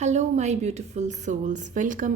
Hello my beautiful souls, welcome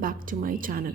back to my channel.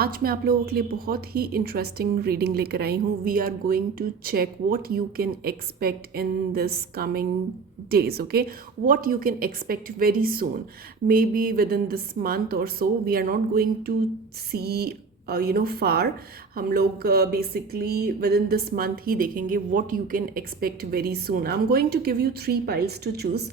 आज मैं आप लोगों के लिए बहुत ही इंटरेस्टिंग रीडिंग लेकर आई हूँ। We are going to check what you can expect in this coming days, okay. What you can expect very soon, maybe with in this month or so. We are not going to see far. हम लोग basically with in this month ही देखेंगे what you can expect very soon. I am going to give you 3 piles to choose.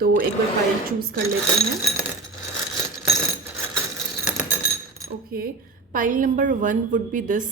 तो एक बार pile choose कर लेते हैं। Okay, pile number 1 would be this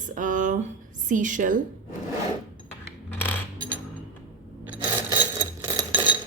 sea shell.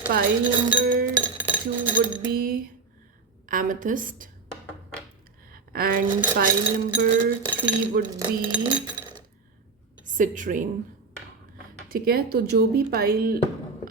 Pile number 2 would be amethyst, and pile number 3 would be citrine। ठीक है, तो जो भी पाइल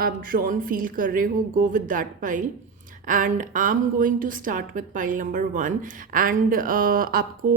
आप ड्रॉन फील कर रहे हो, go with that pile. And I am going to start with pile number 1। And आपको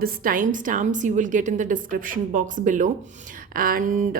this time stamps you will get in the description box below, and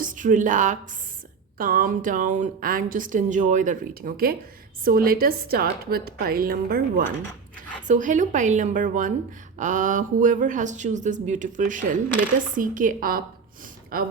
just relax, calm down, and just enjoy the reading, okay? So let us start with pile number 1. So hello pile number 1, whoever has choose this beautiful shell, let us see कि आप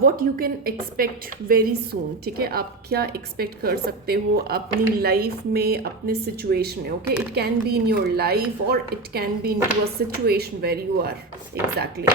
what you can expect very सून। ठीक है, आप क्या expect कर सकते हो अपनी लाइफ में, अपने सिचुएशन में। Okay, it can be in your life और it can be in to a situation where you are exactly.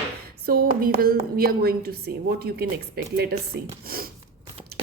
So we are going to see what you can expect. Let us see,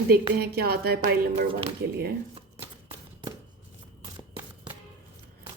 देखते हैं क्या आता है pile number 1 के लिए।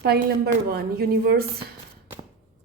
Pile number 1, universe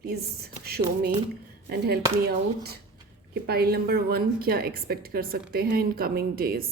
please show me and help me out कि pile number 1 क्या expect कर सकते हैं in coming days.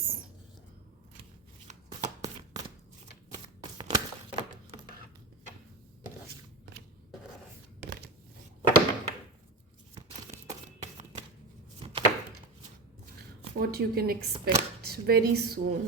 What you can expect very soon.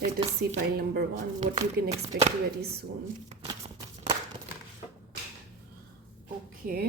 Let us see pile number 1, what you can expect very soon. Okay.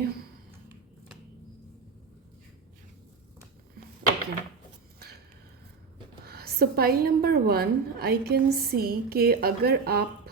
So pile number 1, I can see कि अगर आप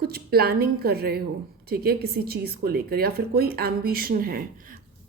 कुछ planning कर रहे हो, ठीक है, किसी चीज़ को लेकर, या फिर कोई एम्बिशन है,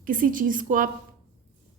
किसी चीज़ को आप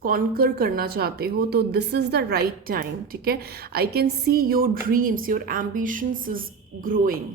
कॉन्कर करना चाहते हो, तो this is the right time. ठीक है, आई can see your dreams, your ambitions is growing,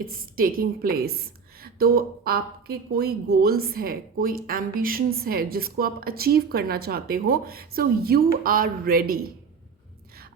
it's taking place. तो आपके कोई गोल्स है, कोई एम्बिशंस है जिसको आप अचीव करना चाहते हो, सो यू आर रेडी।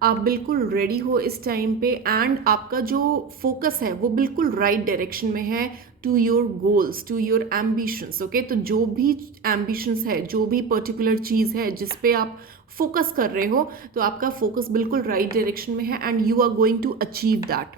आप बिल्कुल रेडी हो इस टाइम पे, एंड आपका जो फोकस है वो बिल्कुल राइट डायरेक्शन में है to your goals, to your ambitions. Okay, तो जो भी एम्बिशंस है, जो भी पर्टिकुलर चीज़ है जिस पे आप फोकस कर रहे हो, तो आपका फोकस बिल्कुल राइट डायरेक्शन में है and you are going to achieve that.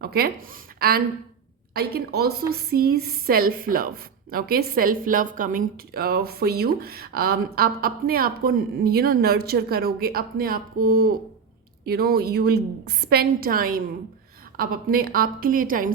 Okay, and I can also see self-love. Okay, self-love coming for you. आप अपने आप को नर्चर करोगे, अपने आप को you will spend time. आप अपने आप के लिए टाइम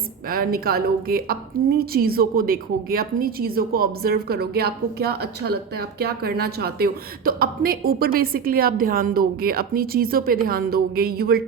निकालोगे, अपनी चीज़ों को देखोगे, अपनी चीज़ों को ऑब्जर्व करोगे, आपको क्या अच्छा लगता है, आप क्या करना चाहते हो, तो अपने ऊपर बेसिकली आप ध्यान दोगे, अपनी चीज़ों पे ध्यान दोगे। You will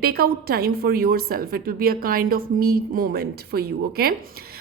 take out time for yourself. It will be a kind of me moment for you. Okay,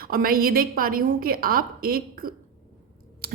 और मैं ये देख पा रही हूँ कि आप एक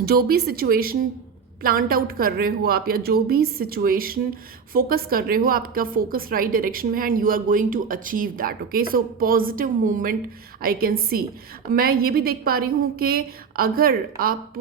जो भी सिचुएशन प्लांट आउट कर रहे हो आप, या जो भी सिचुएशन फोकस कर रहे हो, आपका फोकस राइट डायरेक्शन में है and you are going to achieve that. Okay, so positive movement I can see. मैं ये भी देख पा रही हूँ कि अगर आप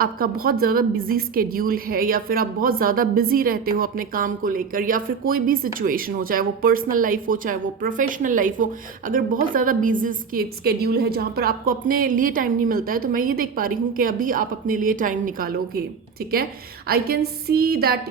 आपका बहुत ज़्यादा बिजी स्केड्यूल है, या फिर आप बहुत ज़्यादा बिजी रहते हो अपने काम को लेकर, या फिर कोई भी सिचुएशन हो, चाहे वो पर्सनल लाइफ हो, चाहे वो प्रोफेशनल लाइफ हो, अगर बहुत ज़्यादा बिजी स्केड्यूल है जहाँ पर आपको अपने लिए टाइम नहीं मिलता है, तो मैं ये देख पा रही हूँ कि अभी आप अपने लिए टाइम निकालोगे। ठीक है, आई can see that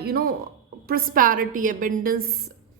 prosperity, abundance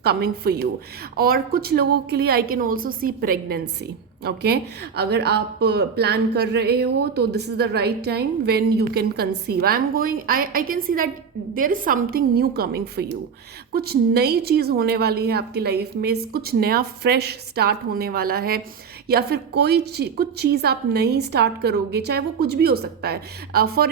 coming for you. और कुछ लोगों के लिए I can also see pregnancy. Okay, अगर आप प्लान कर रहे हो तो this is the right time when you can conceive. I can see that there is something new coming for you. कुछ नई चीज़ होने वाली है आपकी लाइफ में, कुछ नया फ्रेश स्टार्ट होने वाला है, या फिर कुछ चीज़ आप नई स्टार्ट करोगे, चाहे वो कुछ भी हो सकता है। फॉर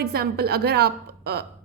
एग्जाम्पल, अगर आप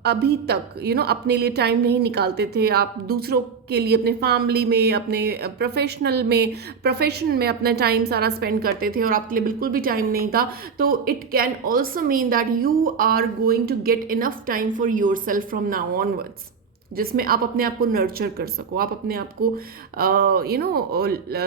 अभी तक अपने लिए टाइम नहीं निकालते थे, आप दूसरों के लिए, अपने फैमिली में, अपने प्रोफेशन में अपना टाइम सारा स्पेंड करते थे और आपके लिए बिल्कुल भी टाइम नहीं था, तो it can also mean that you are going to get enough time for yourself from now onwards, जिसमें आप अपने आप को नर्चर कर सको, आप अपने आप को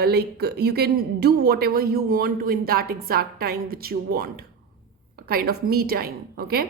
like you can do whatever you want to in that exact time which you want, kind of me time. Okay,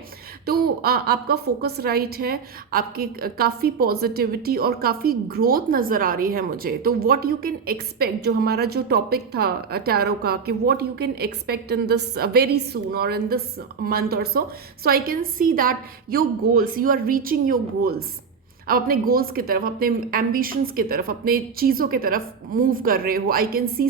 तो आपका फोकस राइट है, आपकी काफ़ी पॉजिटिविटी और काफ़ी ग्रोथ नज़र आ रही है मुझे। तो व्हाट यू कैन एक्सपेक्ट, जो हमारा जो टॉपिक था टैरो का, कि what you can expect in this very soon और in this month or so I can see that your goals, you are reaching your goals. आप अपने गोल्स की तरफ, अपने एम्बिशंस की तरफ, अपने चीज़ों की तरफ मूव कर रहे हो। आई can C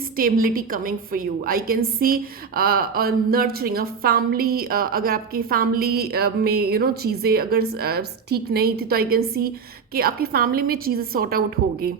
stability coming for you, I can C nurturing a family. अगर आपकी फैमिली में चीज़ें अगर ठीक नहीं थी, तो आई कैन सी कि आपकी फैमिली में चीज़ें सॉर्ट आउट होगी,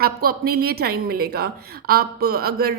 आपको अपने लिए टाइम मिलेगा। आप अगर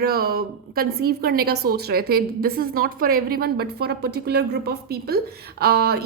कंसीव करने का सोच रहे थे, this is not for everyone but for a particular group of people,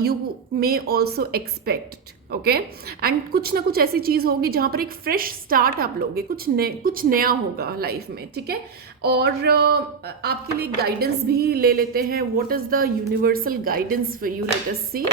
you may also expect. Okay, and कुछ ना कुछ ऐसी चीज़ होगी जहाँ पर एक फ्रेश स्टार्ट आप लोगे, कुछ नया होगा लाइफ में, ठीक है। और आपके लिए गाइडेंस भी ले लेते हैं। What is the universal guidance for you, let us see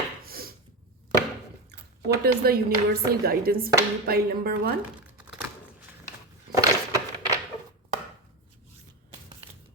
what is the universal guidance for you, pile number 1।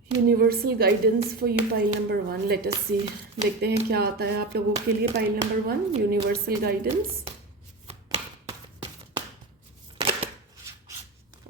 Universal guidance for you, pile number 1। Let us see, देखते हैं क्या आता है आप लोगों के लिए। Pile number 1, universal guidance.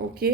Okay,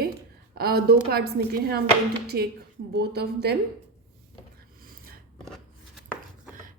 2 cards निकले हैं, I am going to take both of them.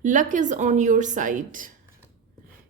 Luck is on your side,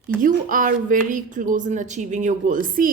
you are very close in achieving your goal. See,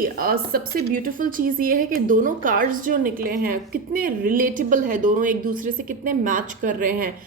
सबसे ब्यूटिफुल चीज़ ये है कि दोनों कार्ड्स जो निकले हैं कितने रिलेटेबल है, दोनों एक दूसरे से कितने मैच कर रहे हैं।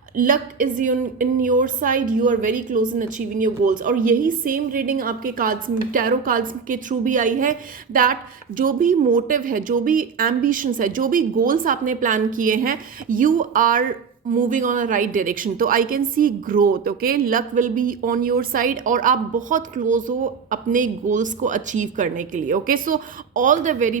Luck is in your side, you are very close in achieving your goals. और यही सेम रीडिंग आपके कार्ड्स, टैरो कार्ड्स के थ्रू भी आई है, दैट जो भी मोटिव है, जो भी एम्बिशंस है, जो भी गोल्स आपने प्लान किए हैं, you are moving on a right direction. तो I can see growth. Okay, luck will be on your side और आप बहुत क्लोज हो अपने गोल्स को अचीव करने के लिए। Okay, so all the very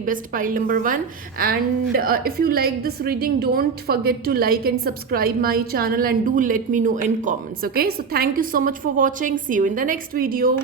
best, pile number 1। And if you like this reading, don't forget to like and subscribe my channel and do let me know in comments. Okay, so thank you so much for watching. See you in the next video.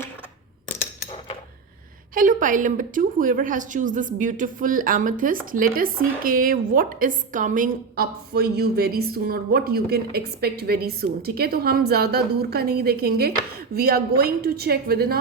Hello pile number 2, whoever has choose this beautiful amethyst, let us see what is coming up for you very soon or what you can expect very soon. ठीक है, तो हम ज़्यादा दूर का नहीं देखेंगे, we are going to check within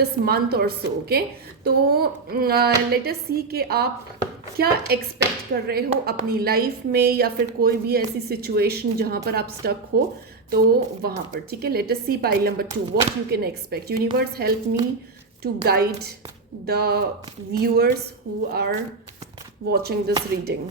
this month or so. Okay, तो let us see कि आप क्या एक्सपेक्ट कर रहे हो अपनी लाइफ में या फिर कोई भी ऐसी सिचुएशन जहाँ पर आप स्टक हो तो वहाँ पर। ठीक है, let us see pile number 2, what you can expect. Universe help me to guide the viewers who are watching this reading.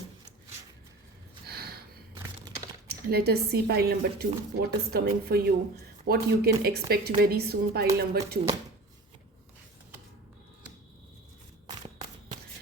Let us see pile number 2, what is coming for you, what you can expect very soon, pile number 2.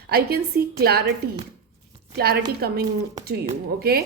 I can see clarity coming to you. Okay,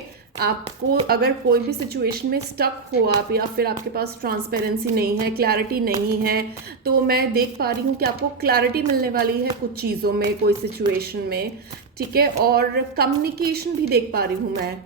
आपको अगर कोई भी situation में stuck हो आप, या फिर आपके पास ट्रांसपेरेंसी नहीं है, क्लैरिटी नहीं है, तो मैं देख पा रही हूँ कि आपको क्लैरिटी मिलने वाली है कुछ चीज़ों में, कोई सिचुएशन में। ठीक है, और कम्युनिकेशन भी देख पा रही हूँ मैं,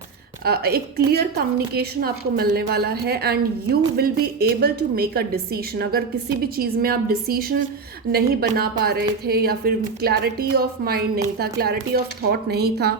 एक क्लियर कम्युनिकेशन आपको मिलने वाला है and you will be able to make a decision. अगर किसी भी चीज़ में आप डिसीजन नहीं बना पा रहे थे या फिर क्लैरिटी ऑफ माइंड नहीं था, क्लैरिटी ऑफ थॉट नहीं था,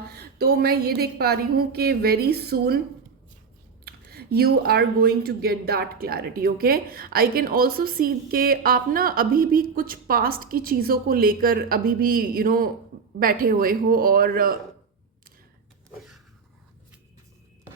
तो मैं ये देख पा रही हूँ कि very soon you are going to get that clarity. Okay, I can also see कि आप ना अभी भी कुछ पास्ट की चीज़ों को लेकर अभी भी बैठे हुए हो और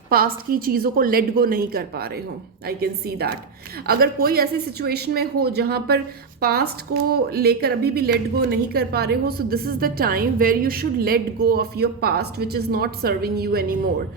पास्ट की चीज़ों को लेट गो नहीं कर पा रहे हो। आई कैन सी दैट। अगर कोई ऐसी सिचुएशन में हो जहाँ पर पास्ट को लेकर अभी भी लेट गो नहीं कर पा रहे हो, so this is the time where you should let go of your past which is not serving you anymore.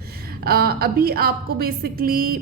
अभी आपको बेसिकली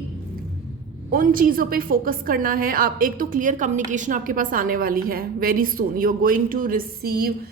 उन चीज़ों पे फोकस करना है। आप एक तो क्लियर कम्युनिकेशन आपके पास आने वाली है very soon, you are going to receive,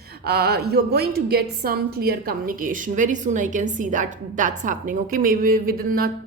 you are going to get some clear communication very soon. I can see that's happening. Okay, maybe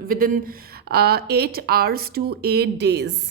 within 8 hours to 8 days.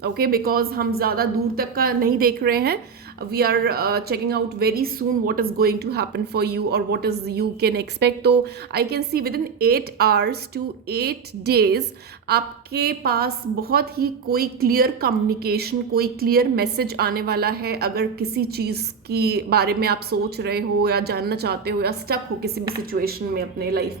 Okay, because हम ज़्यादा दूर तक का नहीं देख रहे हैं. We are checking out very soon what is going to happen for you और what is you can expect. तो I can see with 8 hours to 8 days आपके पास बहुत ही कोई क्लियर कम्युनिकेशन, कोई क्लियर मैसेज आने वाला है. अगर किसी चीज़ की बारे में आप सोच रहे हो या जानना चाहते हो या स्टक हो किसी भी सिचुएशन में अपने लाइफ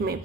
में,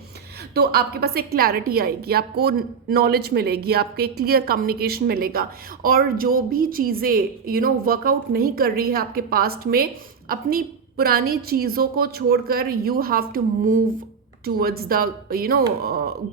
तो आपके पास एक क्लैरिटी आएगी, आपको नॉलेज मिलेगी, आपको एक क्लियर कम्युनिकेशन मिलेगा. और जो भी चीज़ें वर्कआउट नहीं कर रही है आपके पास्ट में, अपनी पुरानी चीज़ों को छोड़कर you have to move towards the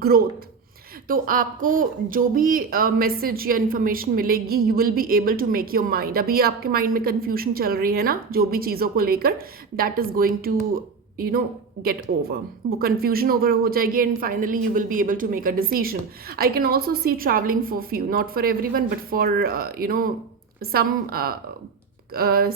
growth. तो आपको जो भी मैसेज या इन्फॉर्मेशन मिलेगी, you will be able to make your mind. अभी आपके माइंड में कन्फ्यूजन चल रही है ना जो भी चीज़ों को लेकर, that is going to get over. वो confusion over हो जाएगी and finally you will be able to make a decision. I can also see traveling for few, not for everyone, but for some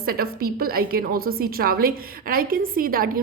set of people. I can also see traveling, and I can see that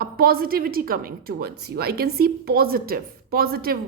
a positivity coming towards you. I can see positive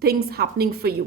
things happening for you.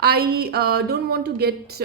I don't want to get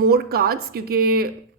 more cards क्योंकि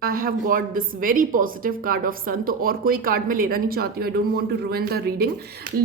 I have got this very positive card of sun, तो और कोई card मैं लेना नहीं चाहती हूँ. I don't want to ruin the reading.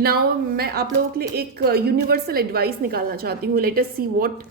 Now मैं आप लोगों के लिए एक universal advice निकालना चाहती हूँ. Let us see what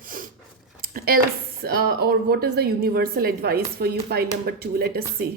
else or what is the universal advice for you. Pile number 2. Let us see.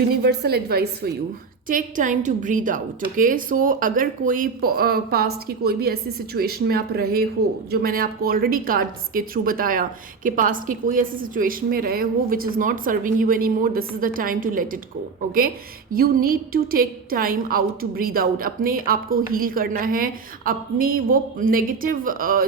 Universal advice for you. Take time to breathe out. Okay, so अगर कोई past की कोई भी ऐसी situation में आप रहे हो, जो मैंने आपको ऑलरेडी कार्ड्स के थ्रू बताया कि पास्ट की कोई ऐसी सिचुएशन में रहे हो which is not serving you anymore, this is the time to let it go. Okay, you need to take time out to breathe out. अपने आप को हील करना है, अपनी वो नेगेटिव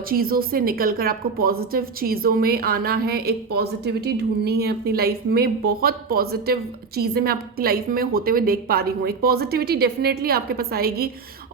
चीज़ों से निकल कर आपको पॉजिटिव चीज़ों में आना है. एक पॉजिटिविटी ढूंढनी है अपनी लाइफ में. बहुत पॉजिटिव चीज़ें मैं आपकी लाइफ में होते हुए देख पा रही हूँ. एक पॉजिटिविटी डेफिनेटली आपके पास आएगी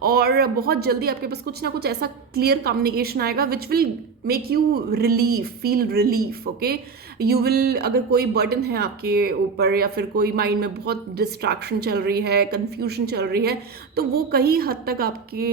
और बहुत जल्दी आपके पास कुछ ना कुछ ऐसा क्लियर कम्युनिकेशन आएगा which will make you feel relief. Okay, you will, अगर कोई बर्डन है आपके ऊपर या फिर कोई माइंड में बहुत डिस्ट्रैक्शन चल रही है, कन्फ्यूजन चल रही है, तो वो कहीं हद तक आपके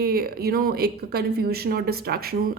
एक कन्फ्यूजन और डिस्ट्रैक्शन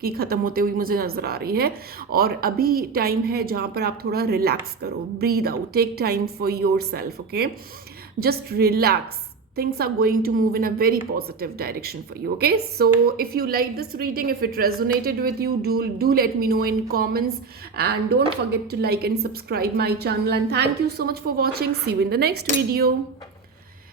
की ख़त्म होते हुए मुझे नज़र आ रही है. और अभी टाइम है जहाँ पर आप थोड़ा रिलैक्स करो, breathe out, take time for yourself. Okay, just relax. Things are going to move in a very positive direction for you. Okay, so if you like this reading, if it resonated with you, do let me know in comments, and don't forget to like and subscribe my channel. And thank you so much for watching. See you in the next video.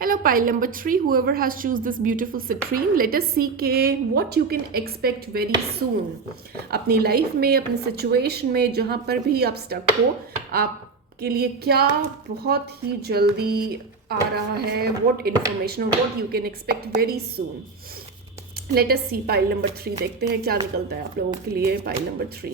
Hello, pile number 3, whoever has choose this beautiful citrine, let us see what you can expect very soon. अपनी life में, अपनी situation में जहाँ पर भी आप stuck हो, आपके लिए क्या बहुत ही जल्दी आ रहा है, what information or what you can expect very soon. Let us see pile number 3. देखते हैं क्या निकलता है आप लोगों के लिए. pile number 3,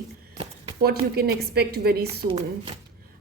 what you can expect very soon.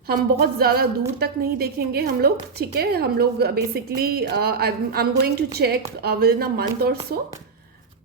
हम बहुत ज़्यादा दूर तक नहीं देखेंगे हम लोग, ठीक है. हम लोग basically I'm going to check within a month or so.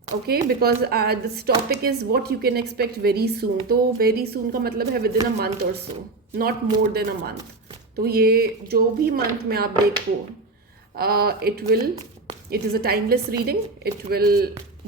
Okay, because this topic is what you can expect very soon. तो very soon का मतलब है within a month or so, not more than a month. तो ये जो भी month में आप देखो, it is a timeless reading. It will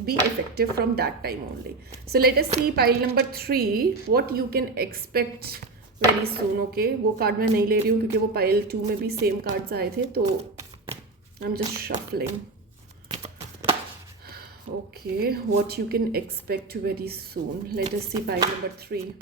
be effective from that time only. So let us see pile number 3, what you can expect very soon. Okay, वो card मैं नहीं ले रही हूँ क्योंकि वो pile 2 में भी सेम कार्ड्स आए थे, तो I'm just shuffling. Okay, what you can expect very soon. Let us see pile number 3.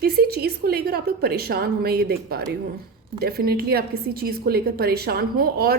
किसी चीज़ को लेकर आप लोग परेशान हो, मैं ये देख पा रही हूँ. डेफिनेटली आप किसी चीज़ को लेकर परेशान हो और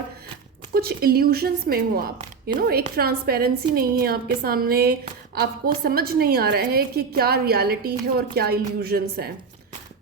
कुछ इल्यूजन्स में हो आप. एक ट्रांसपेरेंसी नहीं है आपके सामने, आपको समझ नहीं आ रहा है कि क्या रियलिटी है और क्या इल्यूजन्स हैं.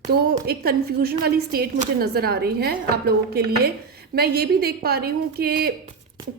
तो एक कन्फ्यूजन वाली स्टेट मुझे नज़र आ रही है आप लोगों के लिए. मैं ये भी देख पा रही हूँ कि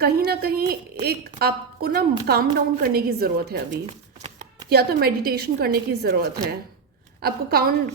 कहीं ना कहीं एक आपको ना काम डाउन करने की ज़रूरत है अभी, या तो मेडिटेशन करने की ज़रूरत है. आपको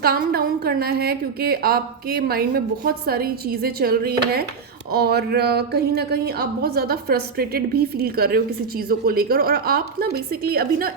काम डाउन करना है क्योंकि आपके माइंड में बहुत सारी चीज़ें चल रही है और कहीं ना कहीं आप बहुत ज़्यादा फ्रस्ट्रेटेड भी फील कर रहे हो किसी चीज़ों को लेकर, और आप ना बेसिकली अभी ना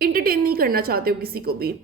इंटरटेन नहीं करना चाहते हो किसी को भी।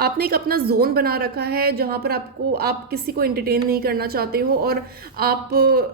आपने एक अपना जोन बना रखा है जहाँ पर आप किसी को इंटरटेन नहीं करना चाहते हो, और आप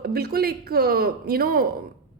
बिल्कुल एक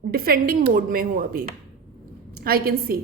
डिफेंडिंग मोड में हो अभी। आई कैन सी,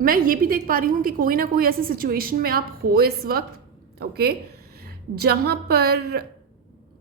मैं ये भी देख पा रही हूँ कि कोई ना कोई ऐसी सिचुएशन में आप हो इस वक्त, ओके, जहाँ पर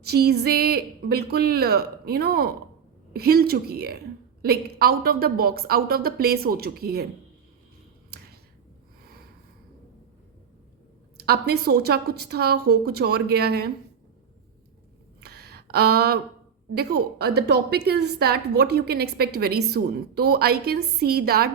चीज़ें बिल्कुल हिल चुकी है, like out of the box, out of the place हो चुकी है। आपने सोचा कुछ था, हो कुछ और गया है। देखो, the topic is that what you can expect very सून। तो आई कैन सी दैट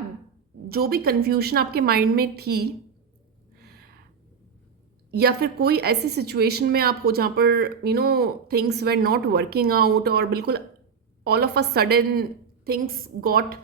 जो भी कंफ्यूजन आपके माइंड में थी, या फिर कोई ऐसी सिचुएशन में आप हो जहाँ पर things were not working out, और बिल्कुल all of a sudden things got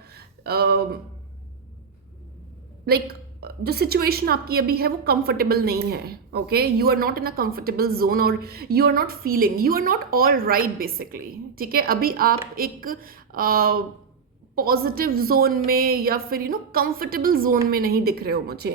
like जो सिचुएशन आपकी अभी है वो कंफर्टेबल नहीं है, okay, you are not in a comfortable zone, और you are not feeling, you are not all right basically, ठीक है। अभी आप एक पॉजिटिव जोन में या फिर कंफर्टेबल जोन में नहीं दिख रहे हो मुझे।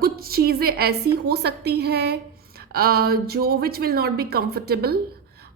कुछ चीज़ें ऐसी हो सकती है जो which will not be comfortable,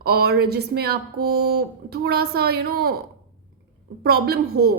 और जिसमें आपको थोड़ा सा प्रॉब्लम हो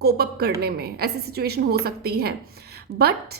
कोप अप करने में, ऐसी सिचुएशन हो सकती है। But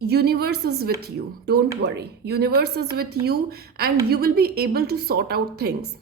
universe is with you, don't worry, universe is with you and you will be able to sort out things.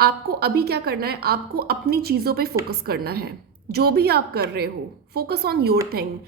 आपको अभी क्या करना है, आपको अपनी चीज़ों पे फोकस करना है। जो भी आप कर रहे हो, focus on your thing,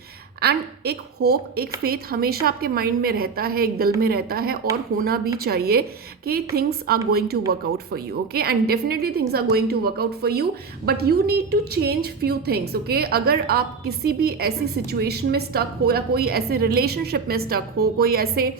and एक होप, एक फेथ हमेशा आपके माइंड में रहता है, एक दिल में रहता है, और होना भी चाहिए कि things are going to work out for you, okay, and definitely things are going to work out for you, but you need to change few things, okay. अगर आप किसी भी ऐसी सिचुएशन में स्टक हो, या कोई ऐसे रिलेशनशिप में स्टक हो, कोई ऐसे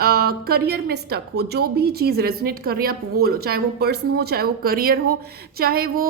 करियर में स्टक हो, जो भी चीज़ रेजोनेट कर रही है आप वो लो, चाहे वो पर्सन हो, चाहे वो करियर हो, चाहे वो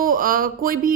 कोई भी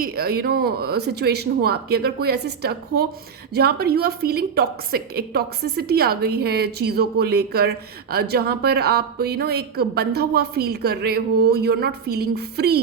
सिचुएशन हो आपकी। अगर कोई ऐसे स्टक हो जहाँ पर यू आर फीलिंग टॉक्सिक, एक टॉक्सिसिटी आ गई है चीज़ों को लेकर, जहाँ पर आप एक बंधा हुआ फील कर रहे हो, you are not feeling free,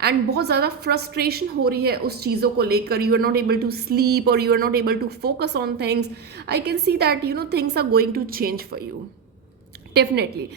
and बहुत ज़्यादा फ्रस्ट्रेशन हो रही है उस चीज़ों को लेकर, you are not able to sleep, और you are not able to focus on things, I can see that things are going to change for you. Definitely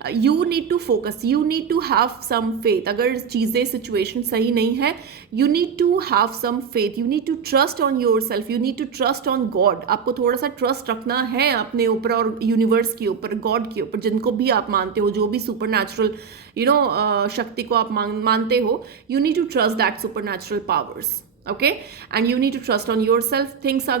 you need to focus, you need to have some faith. अगर चीज़ें situation सही नहीं है, you need to have some faith, you need to trust on your self, you need to trust on God. आपको थोड़ा सा trust रखना है अपने ऊपर और यूनिवर्स के ऊपर, गॉड के ऊपर, जिनको भी आप मानते हो, जो भी सुपर नेचुरल शक्ति को आप मानते हो, you need to trust that supernatural powers, okay, and you need to trust on yourself. Things are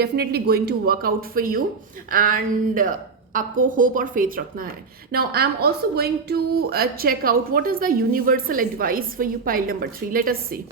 definitely going to work out for you, and आपको होप और फेथ रखना है। Now I am also going to check out what is the universal advice for you, pile number 3। Let us see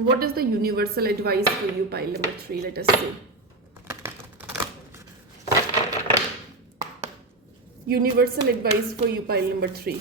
what is the universal advice for you, pile number 3. Let us see. Universal advice for you, pile number 3.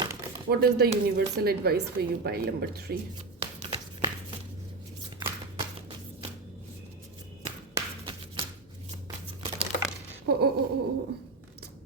What is the universal advice for you, pile number 3?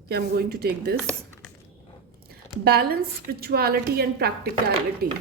Okay, I'm going to take this. Balance spirituality and practicality.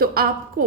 तो आपको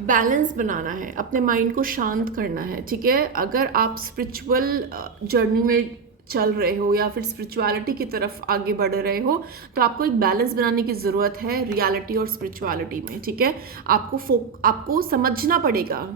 balance बनाना है, अपने mind को शांत करना है, ठीक है। अगर आप स्पिरिचुअल जर्नी में चल रहे हो या फिर स्पिरिचुअलिटी की तरफ आगे बढ़ रहे हो, तो आपको एक बैलेंस बनाने की ज़रूरत है रियलिटी और स्पिरिचुअलिटी में, ठीक है। आपको समझना पड़ेगा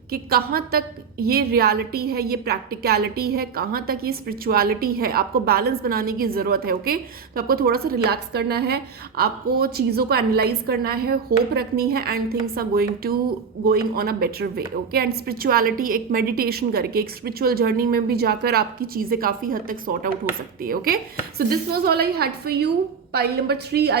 कि कहाँ तक ये रियलिटी है, ये प्रैक्टिकलिटी है, कहाँ तक ये स्पिरिचुअलिटी है। आपको बैलेंस बनाने की ज़रूरत है, ओके। तो आपको थोड़ा सा रिलैक्स करना है, आपको चीज़ों को एनालाइज करना है, होप रखनी है, and things are going on a better way, okay. And spirituality, एक मेडिटेशन करके, एक स्पिरिचुअल जर्नी में भी जाकर आपकी चीज़ें काफ़ी हद तक सॉर्ट आउट हो सकती है, okay. So this was all I had for you, pile number 3. I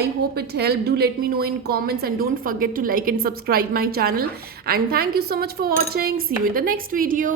hope it helped. Do let me know in comments, and don't forget to like and subscribe my channel, and thank you so much for watching. See you in the next video.